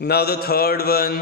Now the third one,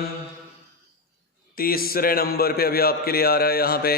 तीसरे number पे अभी आपके लिए आ रहा है यहां पे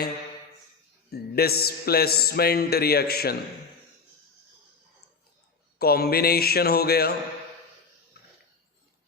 डिस्प्लेसमेंट रिएक्शन। कॉम्बिनेशन हो गया,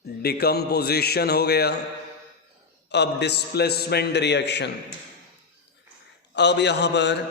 डिकम्पोजिशन हो गया, अब डिस्प्लेसमेंट रिएक्शन। अब यहाँ पर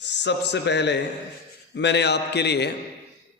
सबसे पहले मैंने आपके लिए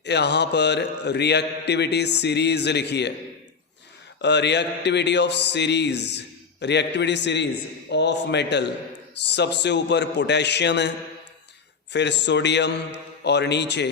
यहाँ पर रिएक्टिविटी सीरीज लिखी है। Reactivity series of metal. सबसे ऊपर पोटेशियम है, फिर सोडियम और नीचे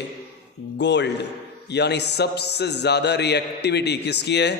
गोल्ड। यानी सबसे ज़्यादा रिएक्टिविटी किसकी है?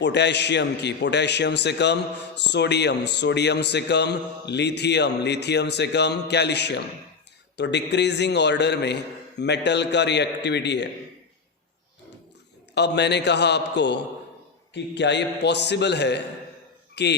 पोटेशियम की। पोटेशियम से कम सोडियम, सोडियम से कम लिथियम, लिथियम से कम कैल्शियम। तो डिक्रीजिंग ऑर्डर में मेटल का रिएक्टिविटी है। अब मैंने कहा आपको कि क्या ये पॉसिबल है कि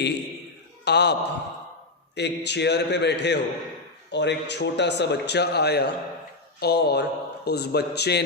आप एक चेयर पे बैठे हो और एक छोटा सा बच्चा आया और उस बच्चे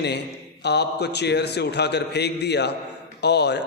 ने आपको चेयर से उठाकर फेंक दिया और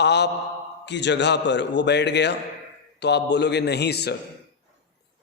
आपकी जगह पर वो बैठ गया, तो आप बोलोगे नहीं सर,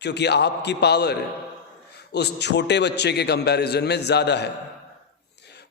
क्योंकि आपकी पावर उस छोटे बच्चे के कंपैरिजन में ज़्यादा है।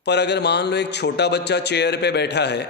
पर अगर मान लो एक छोटा बच्चा चेयर पे बैठा है,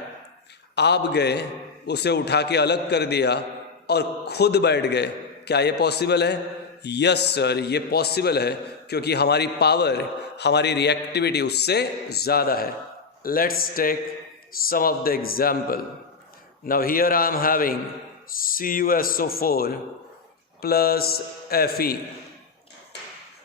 आप गए उसे उठा के अलग कर दिया और खुद बैठ गए, क्या ये पॉसिबल है? यस सर, ये पॉसिबल है, क्योंकि हमारी पावर, हमारी रिएक्टिविटी उससे ज़्यादा है। Let's take some of the example. Now here I am having CuSO4 plus Fe।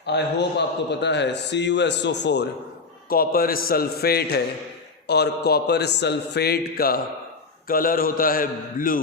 I hope आपको पता है CuSO4 कॉपर सल्फेट है और कॉपर सल्फेट का कलर होता है ब्लू।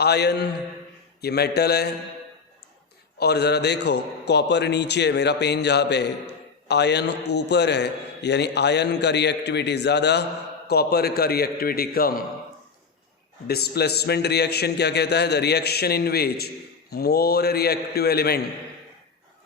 आयन ये मेटल है, और ज़रा देखो कॉपर नीचे है, मेरा पेन जहाँ पे है, आयन ऊपर है, यानी आयन का रिएक्टिविटी ज़्यादा, कॉपर का रिएक्टिविटी कम। डिस्प्लेसमेंट रिएक्शन क्या कहता है? The reaction in which more reactive element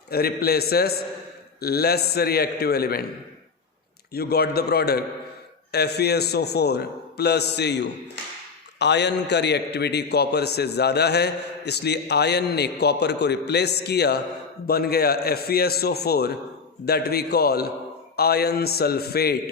replaces less reactive element. You got the product FeSO4 plus Cu। Ion का रिएक्टिविटी कॉपर से ज़्यादा है, इसलिए आयन ने कॉपर को रिप्लेस किया, बन गया FeSO4 that we call iron sulphate.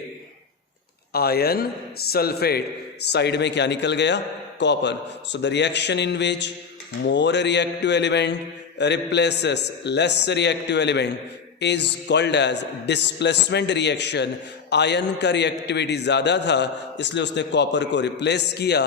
Iron sulphate. Side में क्या निकल गया? Copper. So the reaction in which more reactive element replaces less reactive element is called as displacement reaction. Iron का रिएक्टिविटी ज़्यादा था, इसलिए उसने कॉपर को रिप्लेस किया,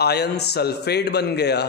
आयन सल्फेट बन गया।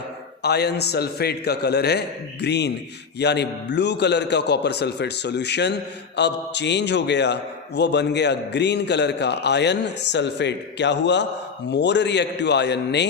आयन सल्फेट का कलर है ग्रीन, यानी ब्लू कलर का कॉपर सल्फेट सॉल्यूशन अब चेंज हो गया, वो बन गया ग्रीन कलर का आयन सल्फेट। क्या हुआ? मोर रिएक्टिव आयन ने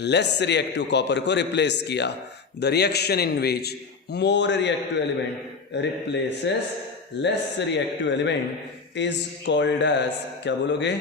लेस रिएक्टिव कॉपर को रिप्लेस किया। The reaction in which more reactive element replaces less reactive element is called as, क्या बोलोगे?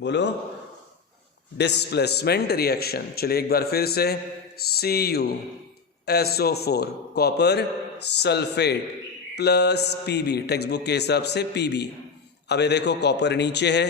बोलो, डिस्प्लेसमेंट रिएक्शन। चलिए एक बार फिर से, CuSO4 copper sulphate plus Pb, text book के हिसाब से Pb। अब ये देखो कॉपर नीचे है,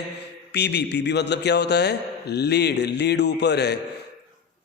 Pb मतलब क्या होता है? लीड, लीड ऊपर है।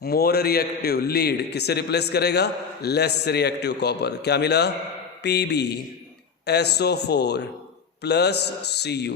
मोर रिएक्टिव लीड किसे रिप्लेस करेगा? Less reactive copper. क्या मिला? PbSO4 plus Cu।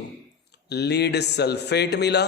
Lead sulphate मिला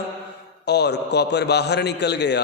और कॉपर बाहर निकल गया।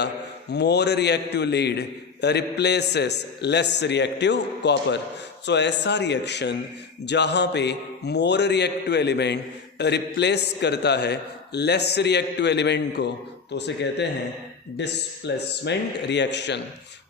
More reactive lead replaces less reactive copper. So ऐसा रिएक्शन जहाँ पे मोर रिएक्टिव एलिमेंट रिप्लेस करता है लेस रिएक्टिव एलिमेंट को, तो उसे कहते हैं डिस्प्लेसमेंट रिएक्शन।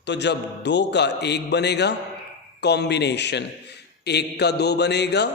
तो जब दो का एक बनेगा कॉम्बिनेशन, एक का दो बनेगा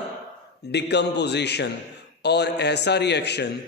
डिकम्पोजिशन, और ऐसा रिएक्शन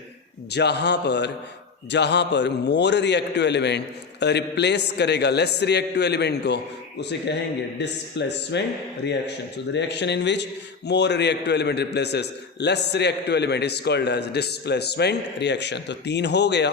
जहाँ पर मोर रिएक्टिव एलिमेंट रिप्लेस करेगा लेस रिएक्टिव एलिमेंट को, उसे कहेंगे displacement reaction. So the reaction in which more reactive element replaces less reactive element is called as displacement reaction. तो 3 हो गया।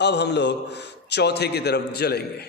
अब हम लोग चौथे की तरफ चलेंगे।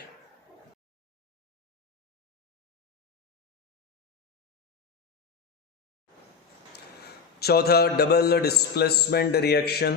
चौथा, double displacement reaction.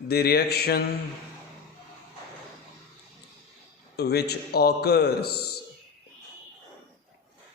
the reaction which occurs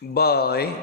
by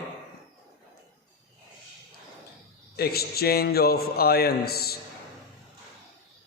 exchange of ions,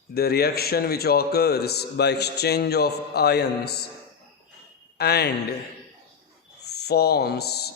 the reaction which occurs by exchange of ions and forms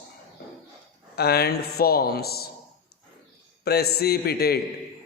precipitate,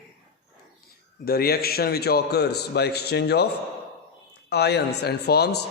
the reaction which occurs by exchange of ions and forms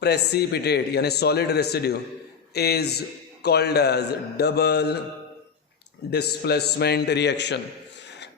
precipitate यानी solid residue is called as double displacement reaction.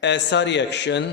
ऐसा reaction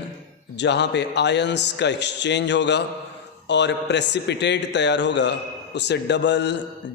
जहाँ पे ions का exchange होगा और precipitate तैयार होगा उसे डबल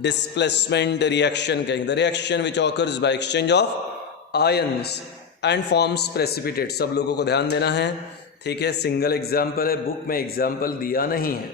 डिस्प्लेसमेंट रिएक्शन कहेंगे. The reaction which occurs by exchange of ions and forms precipitate. सब लोगों को ध्यान देना है, ठीक है. सिंगल एग्जाम्पल है, बुक में एग्जाम्पल दिया नहीं है.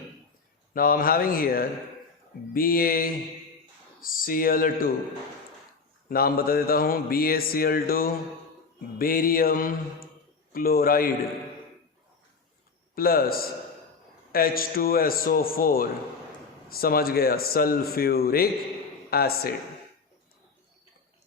Now I am having here BaCl2, नाम बता देता हूँ. BaCl2 barium chloride plus H2SO4, समझ गया, सल्फ्यूरिक एसिड.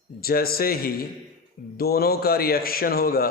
जैसे ही दोनों का रिएक्शन होगा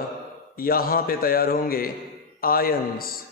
यहाँ पे तैयार होंगे आयंस,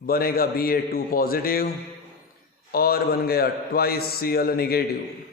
बनेगा Ba2 पॉजिटिव और बन गया ट्वाइस Cl निगेटिव.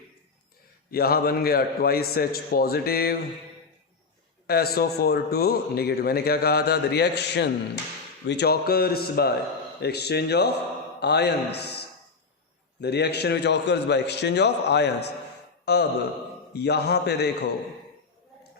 यहाँ बन गया twice H positive SO4 negative. मैंने क्या कहा था? The reaction which occurs by exchange of ions, the reaction which occurs by exchange of ions. अब यहाँ पे देखो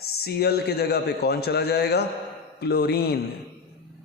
Cl के जगह पे कौन चला जाएगा? क्लोरीन,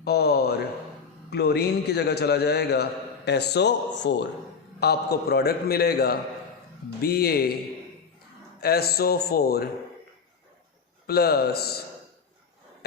और क्लोरीन की जगह चला जाएगा SO4. आपको प्रोडक्ट मिलेगा BaSO4 प्लस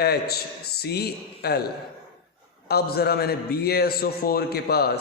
HCl. अब ज़रा मैंने BaSO4 के पास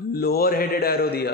लोअर हेडेड एरो दिया.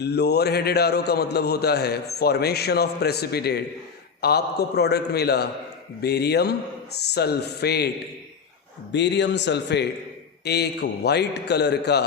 लोअर हेडेड एरो का मतलब होता है फॉर्मेशन ऑफ प्रेसिपिटेट. आपको प्रोडक्ट मिला बेरियम सल्फेट. बेरियम सल्फेट एक वाइट कलर का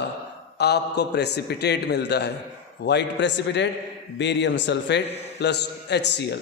आपको प्रेसिपिटेट मिलता है. White precipitate barium sulphate plus HCl.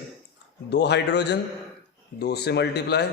2 hydrogen, 2 से मल्टीप्लाई,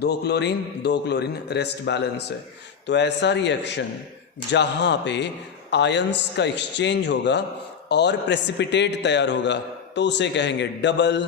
2 क्लोरीन, रेस्ट बैलेंस है. तो ऐसा रिएक्शन जहाँ पे आयंस का एक्सचेंज होगा और प्रेसिपिटेट तैयार होगा तो उसे कहेंगे डबल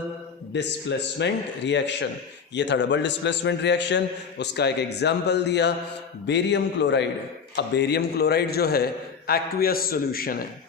डिस्प्लेसमेंट रिएक्शन. ये था डबल डिस्प्लेसमेंट रिएक्शन. उसका एक एग्जाम्पल दिया बेरियम क्लोराइड. अब बेरियम क्लोराइड जो है एक्वियस सॉल्यूशन है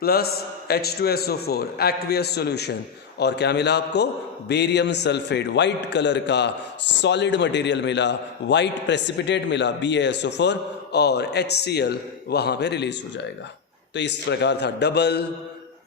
प्लस H2SO4 एक्वियस सॉल्यूशन, और क्या मिला आपको? बेरियम सल्फेट, वाइट कलर का सॉलिड मटेरियल मिला, वाइट प्रेसिपिटेट मिला BaSO4 और HCl वहाँ पे रिलीज हो जाएगा. तो इस प्रकार था डबल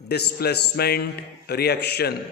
डिस्प्लेसमेंट रिएक्शन.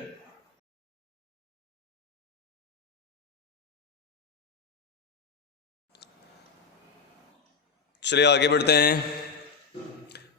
चलिए आगे बढ़ते हैं.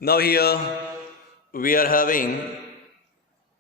Now here we are having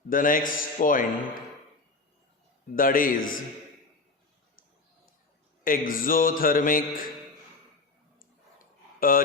the next point, that is exothermic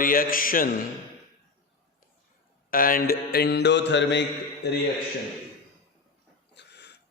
reaction and endothermic reaction.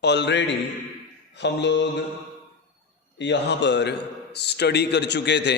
Already हम लोग यहाँ पर स्टडी कर चुके थे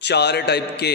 4 टाइप के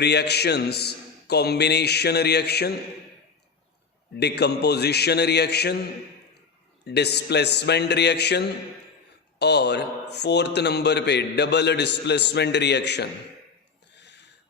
reactions: combination reaction, decomposition reaction, displacement reaction और 4th नंबर पे डबल डिस्प्लेसमेंट रिएक्शन.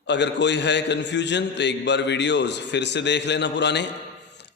अगर कोई है कन्फ्यूजन तो एक बार वीडियोस फिर से देख लेना पुराने.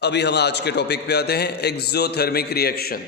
अभी हम आज के टॉपिक पे आते हैं, exothermic reaction.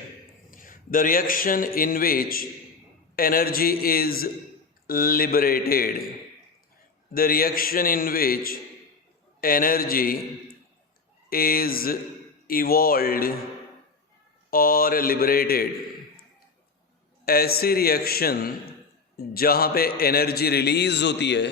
The reaction in which energy is liberated. The reaction in which energy is evolved or liberated. ऐसी रिएक्शन जहाँ पे एनर्जी रिलीज होती है,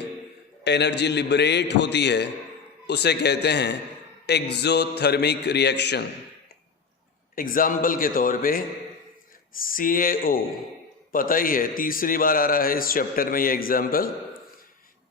एनर्जी लिबरेट होती है, उसे कहते हैं एक्सोथर्मिक रिएक्शन. एग्जाम्पल के तौर पे CaO पता ही है, तीसरी बार आ रहा है इस चैप्टर में ये एग्जाम्पल।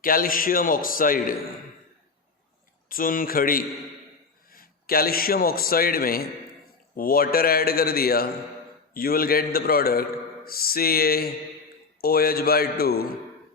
कैल्शियम ऑक्साइड, चुनखड़ी। कैल्शियम ऑक्साइड में वाटर ऐड कर दिया, you will get the product CaOH/2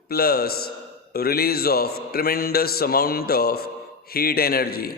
plus release of tremendous amount of heat energy.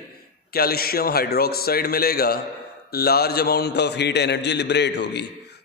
Calcium hydroxide मिलेगा, large amount of heat energy liberate होगी।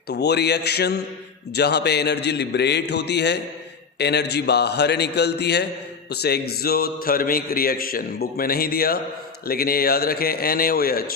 तो वो रिएक्शन जहाँ पे एनर्जी लिबरेट होती है, एनर्जी बाहर निकलती है, उसे एक्सोथर्मिक रिएक्शन, बुक में नहीं दिया लेकिन ये याद रखें, NaOH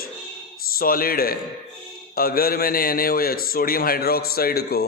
सॉलिड है। अगर मैंने NaOH सोडियम हाइड्रोक्साइड को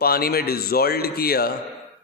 पानी में डिज़ोल्व किया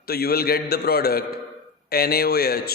तो you will get the product NaOH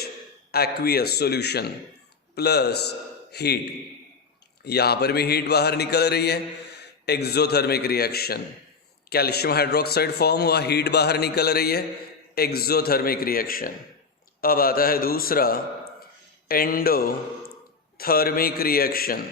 aqueous solution plus heat. यहाँ पर भी हीट बाहर निकल रही है, exothermic reaction. Calcium hydroxide form हुआ, हीट बाहर निकल रही है, एक्सोथर्मिक रिएक्शन। अब आता है दूसरा एंडोथर्मिक रिएक्शन।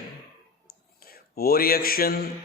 वो रिएक्शन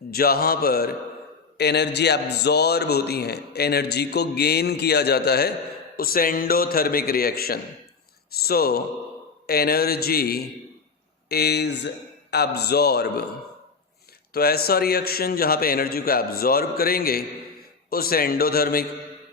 जहाँ पर एनर्जी एब्जॉर्ब होती है, एनर्जी को गेन किया जाता है, उसे endothermic reaction. So energy is absorb. तो ऐसा रिएक्शन जहाँ पे एनर्जी को एब्जॉर्ब करेंगे उसे एंडोथर्मिक।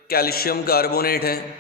कैल्शियम कार्बोनेट है,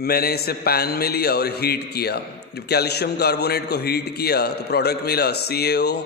मैंने इसे पैन में लिया और हीट किया। जब कैल्शियम कार्बोनेट को हीट किया तो प्रोडक्ट मिला CaO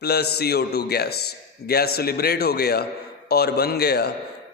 plus CO2 gas. Gas से लिबरेट हो गया और बन गया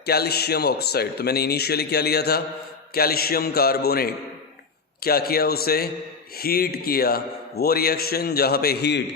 कैल्शियम ऑक्साइड। तो मैंने इनिशियली क्या लिया था, कैल्शियम कार्बोनेट। क्या किया, उसे हीट किया। वो रिएक्शन जहाँ पे हीट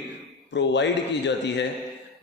प्रोवाइड की जाती है,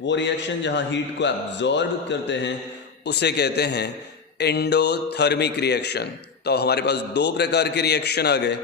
वो रिएक्शन जहाँ हीट को एब्जॉर्ब करते हैं, उसे कहते हैं एंडोथर्मिक रिएक्शन। तो हमारे पास दो प्रकार के रिएक्शन आ गए,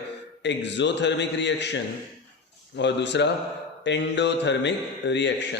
एक्सोथर्मिक रिएक्शन और दूसरा एंडोथर्मिक रिएक्शन।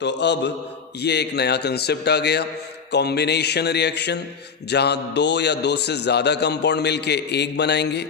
तो अब ये एक नया कंसेप्ट आ गया, कॉम्बिनेशन रिएक्शन, जहाँ दो या दो से ज़्यादा कंपाउंड मिलके एक बनाएंगे।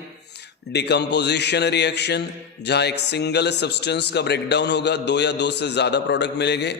डिकम्पोजिशन रिएक्शन, जहाँ एक सिंगल सब्सटेंस का ब्रेकडाउन होगा, दो या दो से ज़्यादा प्रोडक्ट मिलेंगे।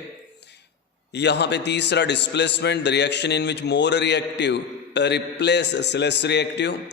यहाँ पे तीसरा displacement, the reaction in which more reactive replace less reactive.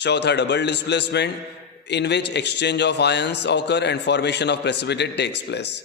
चौथा double displacement, in which exchange of ions occur and formation of precipitate takes place.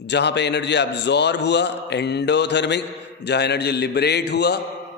जहाँ पे एनर्जी एब्जॉर्ब हुआ एंडोथर्मिक, जहाँ एनर्जी लिबरेट हुआ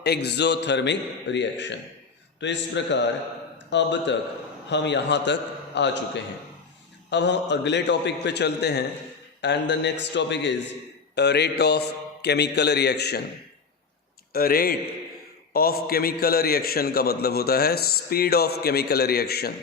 एक्सोथर्मिक रिएक्शन। तो इस प्रकार अब तक हम यहाँ तक आ चुके हैं। अब हम अगले टॉपिक पे चलते हैं and the next topic is rate of chemical reaction. Rate of chemical reaction का मतलब होता है speed of chemical reaction.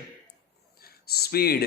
Speed,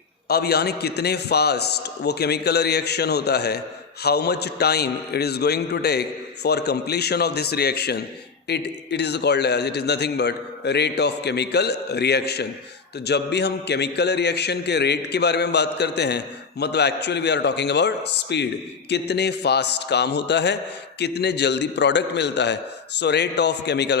अब यानी कितने फास्ट वो केमिकल रिएक्शन होता है, how much time it is going to take for completion of this reaction, it is called as, it is nothing but rate of chemical reaction. तो जब भी हम केमिकल रिएक्शन के रेट के बारे में बात करते हैं, मतलब actually we are talking about speed, कितने फास्ट काम होता है, कितने जल्दी प्रोडक्ट मिलता है। So rate of chemical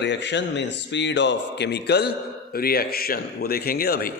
reaction means speed of chemical reaction, वो देखेंगे अभी।